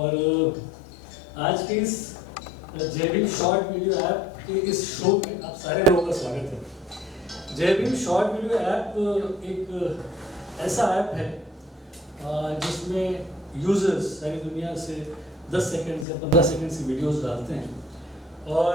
और आज के इस जय भीम शॉर्ट वीडियो ऐप के इस शो में आप सारे लोगों का स्वागत है। जय भीम शॉर्ट वीडियो ऐप एक ऐसा ऐप है जिसमें यूजर्स सारी दुनिया से 10 सेकंड से 15 सेकंड की वीडियोस डालते हैं और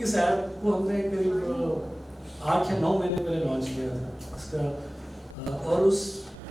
इस ऐप को हमने करीब 8 या 9 महीने पहले लॉन्च किया था इसका। और उस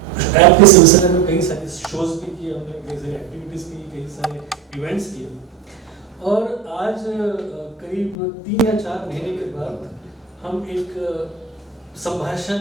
ऐप के सिलसिले में कई सारे शोज भी किए हमने, कई सारी एक्टिविटीज़ की, कई सारे इवेंट्स किए और आज करीब 3 या 4 महीने के बाद हम एक संभाषण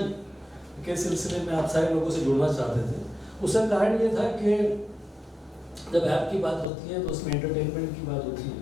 के सिलसिले में आप सारे लोगों से जुड़ना चाहते थे। उसका कारण ये था कि जब ऐप की बात होती है तो उसमें एंटरटेनमेंट की बात होती है।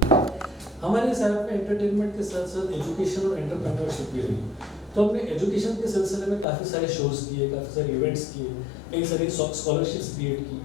हमारे इस ऐप में एंटरटेनमेंट के साथ साथ एजुकेशन और एंटरप्रेन्योरशिप भी रही। तो हमने एजुकेशन के सिलसिले में काफ़ी सारे शोज़ किए, काफ़ी सारे इवेंट्स किए, कई सारी स्कॉलरशिप्स क्रिएट की।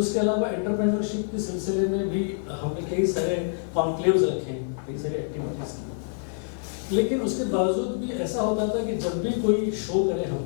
उसके अलावा एंटरप्रेन्योरशिप के सिलसिले में भी हमने कई सारे कॉन्क्लेव्स रखे, कई सारी एक्टिविटीज़ की। लेकिन उसके बावजूद भी ऐसा होता था कि जब भी कोई शो करें हम,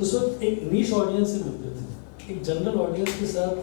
उस वक्त एक नीश ऑडियंस से मिलते थे, एक जनरल ऑडियंस के साथ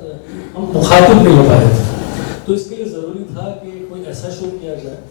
हम मुखातिब नहीं हो पा रहे थे। तो इसके लिए ज़रूरी था कि कोई ऐसा शो किया जाए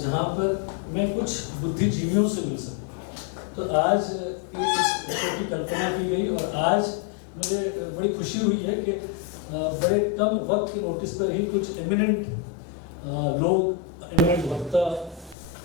जहाँ पर मैं कुछ बुद्धिजीवियों से मिल सकूँ। तो आज इस शो की कल्पना की गई और आज मुझे बड़ी खुशी हुई है कि बड़े कम वक्त के नोटिस पर ही कुछ एमिनेंट लोग, एमिनेंट वक्ता,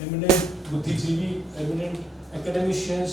एमिनेंट बुद्धिजीवी, एमिनेंट एकेडमिशियंस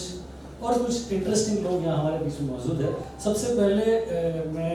और कुछ इंटरेस्टिंग लोग यहाँ हमारे बीच में मौजूद है। सबसे पहले मैं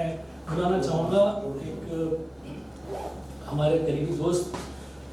बुलाना चाहूँगा एक हमारे करीबी दोस्त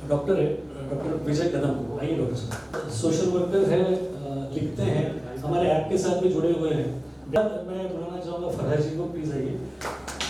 डॉक्टर है, डॉक्टर विजय कदम। आइए डॉक्टर साहब। सोशल वर्कर है, लिखते हैं, हमारे ऐप के साथ भी जुड़े हुए हैं। मैं बुलाना चाहूँगा फरहाद जी को, प्लीज़ आइए।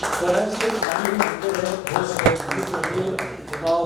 फरहाद जी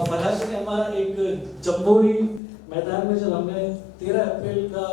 फरहाद जी ने हमारा एक जम्बोरी मैदान में जब हमने 13 अप्रैल का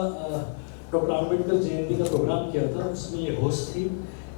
डॉक्टर अम्बेडकर जयंती का प्रोग्राम किया था, उसमें ये होस्ट थी।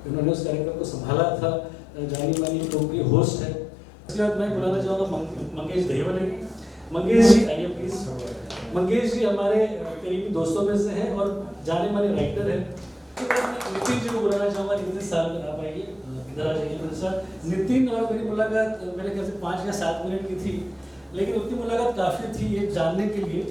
इन्होंने उस कार्यक्रम को संभाला था, जानी मानी लोकप्रिय होस्ट है। उसके बाद मैं बुलाना चाहूँगा मंगेश दहिवले। मंगेश जी आइए प्लीज। मंगेश जी हमारे करीबी दोस्तों में से हैं और जाने माने राइटर हैं। तो मैं नितिन जी को बुलाना चाहूँगा। नितिन साहब आप आइए, इधर आ जाइए मेरे साथ। नितिन और मेरी मुलाकात मेरे ख्याल से 5 या 7 मिनट की थी, लेकिन उतनी मुलाकात काफ़ी थी ये जानने के लिए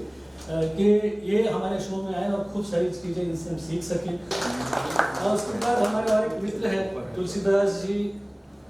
कि ये हमारे शो में आए और खूब सारी चीज़ें इनसे हम सीख सकें। और उसके बाद हमारे और एक मित्र हैं तुलसीदास जी,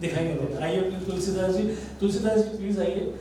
दिखाएंगे, आइए प्लीज तुलसीदास जी। तुलसीदास जी प्लीज आइए।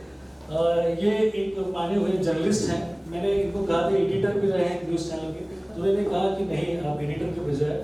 ये एक माने हुए जर्नलिस्ट हैं। मैंने इनको कहा था एडिटर भी रहे हैं न्यूज़ चैनल के, तो मैंने कहा कि नहीं, आप एडिटर के बजाय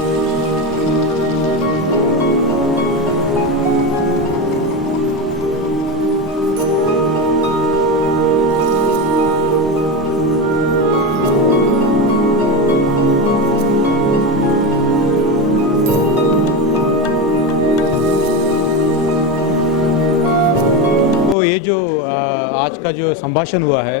का जो संभाषण हुआ है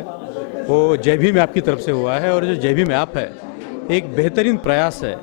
वो जय भीम ऐप की तरफ से हुआ है। और जो जय भीम ऐप है एक बेहतरीन प्रयास है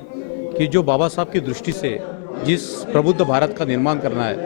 कि जो बाबा साहब की दृष्टि से जिस प्रबुद्ध भारत का निर्माण करना है,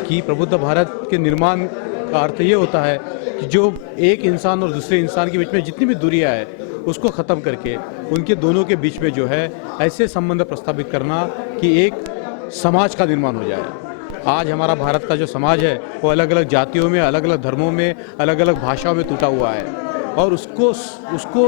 कि प्रबुद्ध भारत के निर्माण का अर्थ ये होता है कि जो एक इंसान और दूसरे इंसान के बीच में जितनी भी दूरियां है उसको ख़त्म करके उनके दोनों के बीच में जो है ऐसे संबंध प्रस्तावित करना कि एक समाज का निर्माण हो जाए। आज हमारा भारत का जो समाज है वो अलग अलग जातियों में, अलग अलग धर्मों में, अलग अलग भाषाओं में टूटा हुआ है और उसको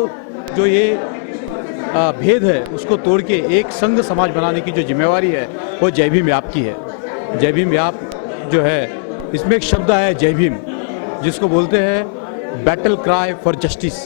जो ये भेद है उसको तोड़ के एक संघ समाज बनाने की जो जिम्मेवारी है वो जय भीम ऐप की है। जय भीम ऐप जो है इसमें एक शब्द आया है जय भीम, जिसको बोलते हैं बैटल क्राई फॉर जस्टिस,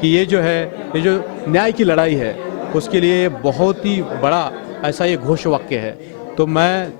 कि ये जो है ये जो न्याय की लड़ाई है उसके लिए बहुत ही बड़ा ऐसा ये घोष वाक्य है। तो मैं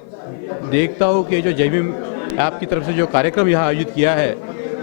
देखता हूँ कि जो जय भीम ऐप की तरफ से जो कार्यक्रम यहाँ आयोजित किया है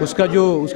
उसका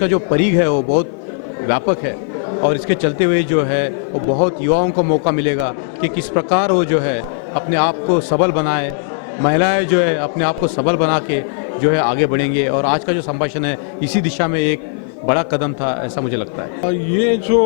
जो परिघ है वो बहुत व्यापक है और इसके चलते हुए जो है वो बहुत युवाओं को मौका मिलेगा कि किस प्रकार वो जो है अपने आप को सबल बनाए। महिलाएं जो है अपने आप को सबल बना के जो है आगे बढ़ेंगे और आज का जो संभाषण है इसी दिशा में एक बड़ा कदम था, ऐसा मुझे लगता है। ये जो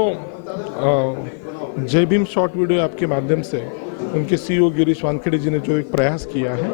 जय भीम शॉर्ट वीडियो ऐप के माध्यम से उनके सीईओ गिरीश वानखेड़े जी ने जो एक प्रयास किया है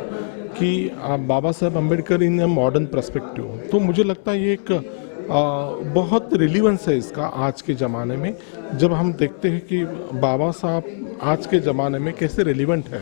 कि बाबा Saheb Ambedkar in modern perspective, तो मुझे लगता है ये एक बहुत रिलीवेंस है इसका आज के ज़माने में, जब हम देखते हैं कि बाबा साहब आज के ज़माने में कैसे रिलीवेंट है।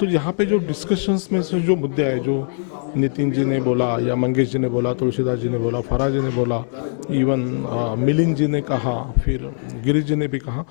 तो यहाँ पे जो डिस्कशंस में से जो मुद्दे आए, जो नितिन जी ने बोला या मंगेश जी ने बोला, तुलसीदास जी ने बोला, फराज जी ने बोला, इवन मिलिंद जी ने कहा, फिर गिरीश जी ने भी कहा,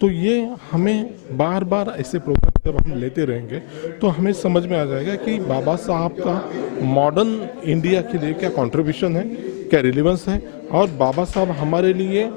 तो ये हमें बार बार ऐसे प्रोग्राम जब हम लेते रहेंगे तो हमें समझ में आ जाएगा कि बाबा साहब का मॉडर्न इंडिया के लिए क्या कंट्रीब्यूशन है, क्या रिलेवेंस है और बाबा साहब हमारे लिए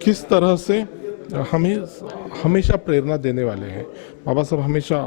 किस तरह से हमें हमेशा प्रेरणा देने वाले हैं। बाबा साहब हमेशा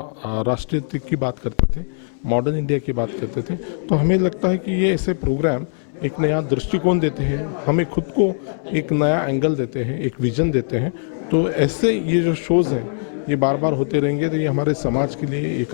राष्ट्रीयता की बात करते थे, मॉडर्न इंडिया की बात करते थे। तो हमें लगता है कि ये ऐसे प्रोग्राम एक नया दृष्टिकोण देते हैं, हमें खुद को एक नया एंगल देते हैं, एक विजन देते हैं। तो ऐसे ये जो शोज़ हैं ये बार बार होते रहेंगे तो ये हमारे समाज के लिए एक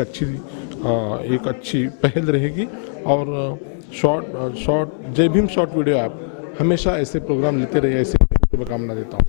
अच्छी पहल रहेगी। और जय भीम शॉर्ट वीडियो ऐप हमेशा ऐसे प्रोग्राम लेते रहे, ऐसे शुभकामना देता हूँ।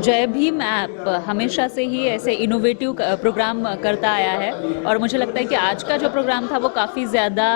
जय भीम ऐप हमेशा से ही ऐसे इनोवेटिव प्रोग्राम करता आया है और मुझे लगता है कि आज का जो प्रोग्राम था वो काफ़ी ज़्यादा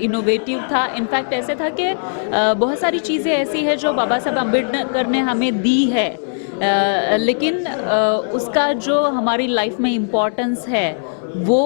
इनोवेटिव था। इनफैक्ट ऐसे था कि बहुत सारी चीज़ें ऐसी है जो बाबा साहब अम्बेडकर ने हमें दी है, लेकिन उसका जो हमारी लाइफ में इम्पोर्टेंस है वो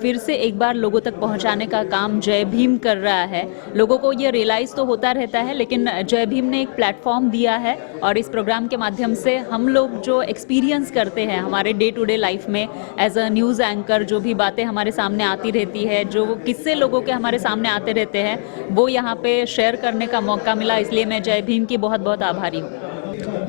फिर से एक बार लोगों तक पहुंचाने का काम जय भीम कर रहा है। लोगों को ये रियलाइज़ तो होता रहता है, लेकिन जय भीम ने एक प्लेटफॉर्म दिया है और इस प्रोग्राम के माध्यम से हम लोग जो एक्सपीरियंस करते हैं हमारे डे टू डे लाइफ में एज अ न्यूज़ एंकर, जो भी बातें हमारे सामने आती रहती है, जो किस्से लोगों के हमारे सामने आते रहते हैं, वो यहाँ पे शेयर करने का मौका मिला। इसलिए मैं जय भीम की बहुत बहुत आभारी हूँ।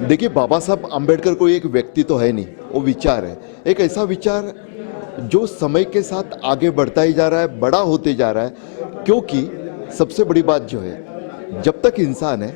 देखिए, बाबा साहब अम्बेडकर कोई एक व्यक्ति तो है नहीं, वो विचार है, एक ऐसा विचार जो समय के साथ आगे बढ़ता ही जा रहा है, बड़ा होते जा रहा है। क्योंकि सबसे बड़ी बात जो है, जब तक इंसान है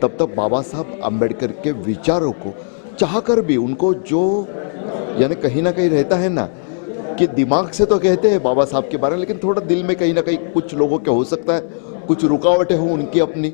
तब तक बाबा साहब अम्बेडकर के विचारों को चाहकर भी उनको जो यानी कहीं ना कहीं रहता है ना कि दिमाग से तो कहते हैं बाबा साहब के बारे में, लेकिन थोड़ा दिल में कहीं ना कहीं कुछ लोगों के हो सकता है, कुछ रुकावटें हो उनकी अपनी,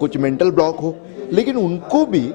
कुछ मेंटल ब्लॉक हो, लेकिन उनको भी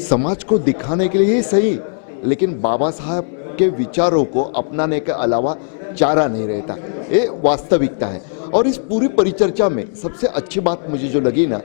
समाज को दिखाने के लिए ही सही, लेकिन बाबा साहब के विचारों को अपनाने के अलावा चारा नहीं रहता। ये वास्तविकता है। और इस पूरी परिचर्चा में सबसे अच्छी बात मुझे जो लगी ना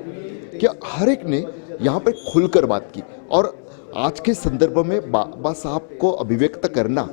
कि हर एक ने यहाँ पर खुलकर बात की और आज के संदर्भ में बाबा साहब को अभिव्यक्त करना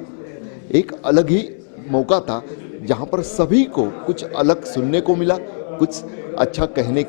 एक अलग ही मौका था, जहाँ पर सभी को कुछ अलग सुनने को मिला, कुछ अच्छा कहने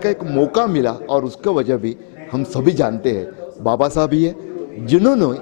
का एक मौका मिला। और उसका वजह भी हम सभी जानते हैं, बाबा साहब ही है जिन्होंने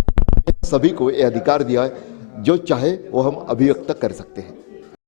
सभी को ये अधिकार दिया है, जो चाहे वो हम अभिव्यक्त कर सकते हैं।